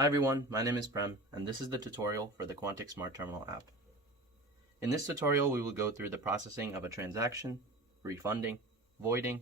Hi everyone, my name is Prem, and this is the tutorial for the Quantic Smart Terminal app. In this tutorial, we will go through the processing of a transaction, refunding, voiding,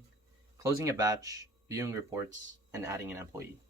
closing a batch, viewing reports, and adding an employee.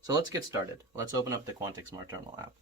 So let's get started. Let's open up the Quantic Smart Terminal app.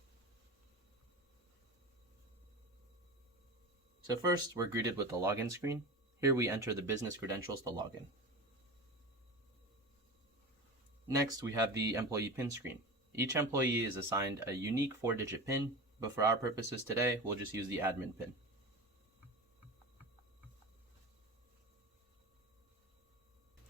So first, we're greeted with the login screen. Here we enter the business credentials to log in. Next, we have the employee PIN screen. Each employee is assigned a unique 4-digit PIN, but for our purposes today, we'll just use the admin PIN.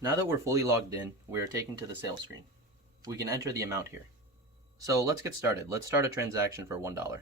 Now that we're fully logged in, we are taken to the sales screen. We can enter the amount here. So let's get started. Let's start a transaction for $1.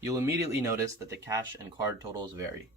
You'll immediately notice that the cash and card totals vary.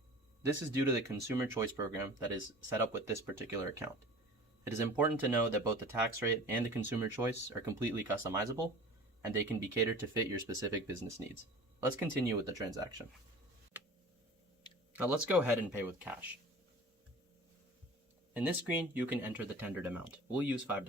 This is due to the consumer choice program that is set up with this particular account. It is important to know that both the tax rate and the consumer choice are completely customizable, and they can be catered to fit your specific business needs. Let's continue with the transaction. Now let's go ahead and pay with cash. In this screen, you can enter the tendered amount. We'll use $5.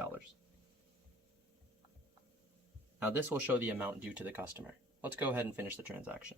Now this will show the amount due to the customer. Let's go ahead and finish the transaction.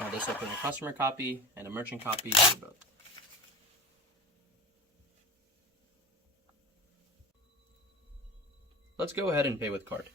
Now this will print a customer copy and a merchant copy for both. Let's go ahead and pay with card.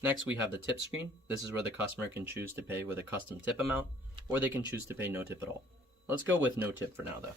Next, we have the tip screen. This is where the customer can choose to pay with a custom tip amount, or they can choose to pay no tip at all. Let's go with no tip for now though.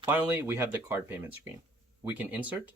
Finally, we have the card payment screen. We can insert,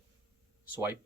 swipe,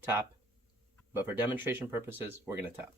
tap, but for demonstration purposes, we're going to tap.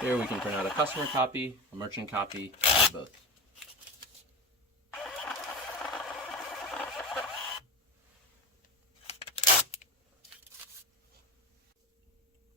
Here we can print out a customer copy, a merchant copy, or both.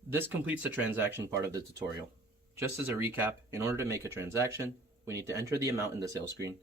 This completes the transaction part of the tutorial. Just as a recap, in order to make a transaction, we need to enter the amount in the sales screen,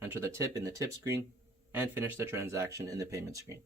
enter the tip in the tip screen, and finish the transaction in the payment screen.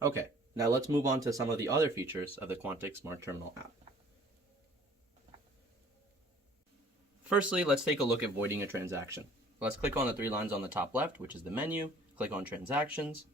Okay, now let's move on to some of the other features of the Quantic Smart Terminal app. Firstly, let's take a look at voiding a transaction. Let's click on the 3 lines on the top left, which is the menu, click on transactions,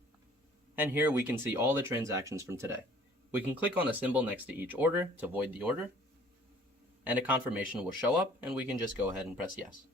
and here we can see all the transactions from today. We can click on a symbol next to each order to void the order, and a confirmation will show up, and we can just go ahead and press yes.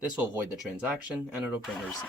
This will void the transaction, and it'll print a receipt.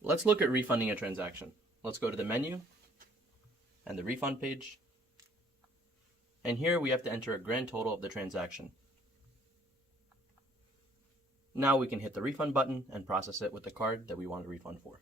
Let's look at refunding a transaction. Let's go to the menu and the refund page. And here we have to enter a grand total of the transaction. Now we can hit the refund button and process it with the card that we want to refund for.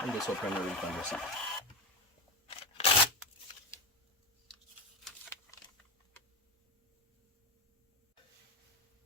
And this will print a refund receipt.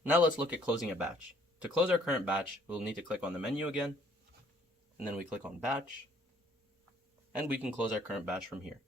Now let's look at closing a batch. To close our current batch, we'll need to click on the menu again, and then we click on batch, and we can close our current batch from here.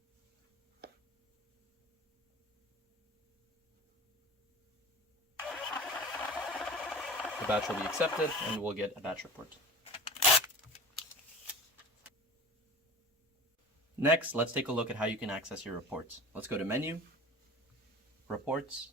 The batch will be accepted, and we'll get a batch report. Next, let's take a look at how you can access your reports. Let's go to Menu, Reports,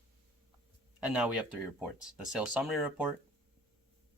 and now we have 3 reports. The Sales Summary Report,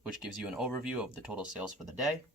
which gives you an overview of the total sales for the day.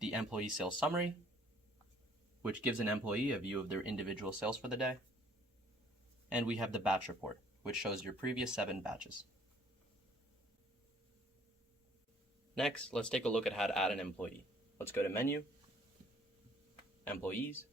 The Employee Sales Summary, which gives an employee a view of their individual sales for the day. And we have the Batch Report, which shows your previous 7 batches. Next, let's take a look at how to add an employee. Let's go to Menu, Employees,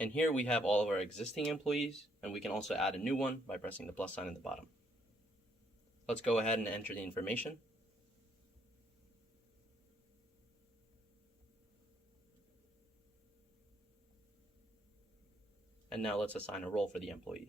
and here we have all of our existing employees, and we can also add a new one by pressing the plus sign at the bottom. Let's go ahead and enter the information. And now let's assign a role for the employee.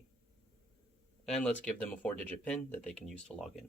And let's give them a 4-digit PIN that they can use to log in.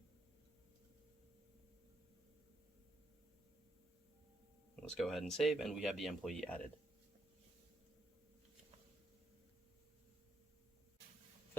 Let's go ahead and save, and we have the employee added.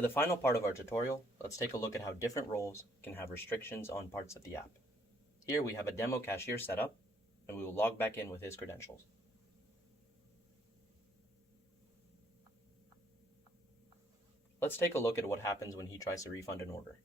For the final part of our tutorial, let's take a look at how different roles can have restrictions on parts of the app. Here we have a demo cashier set up, and we will log back in with his credentials. Let's take a look at what happens when he tries to refund an order.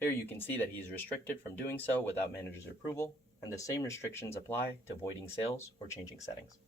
Here you can see that he is restricted from doing so without manager's approval, and the same restrictions apply to voiding sales or changing settings.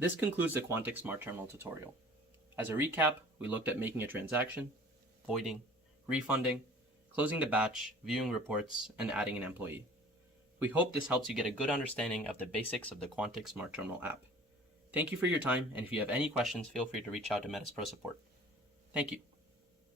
This concludes the Quantic Smart Terminal tutorial. As a recap, we looked at making a transaction, voiding, refunding, closing the batch, viewing reports, and adding an employee. We hope this helps you get a good understanding of the basics of the Quantic Smart Terminal app. Thank you for your time, and if you have any questions, feel free to reach out to Metis Pro Support. Thank you.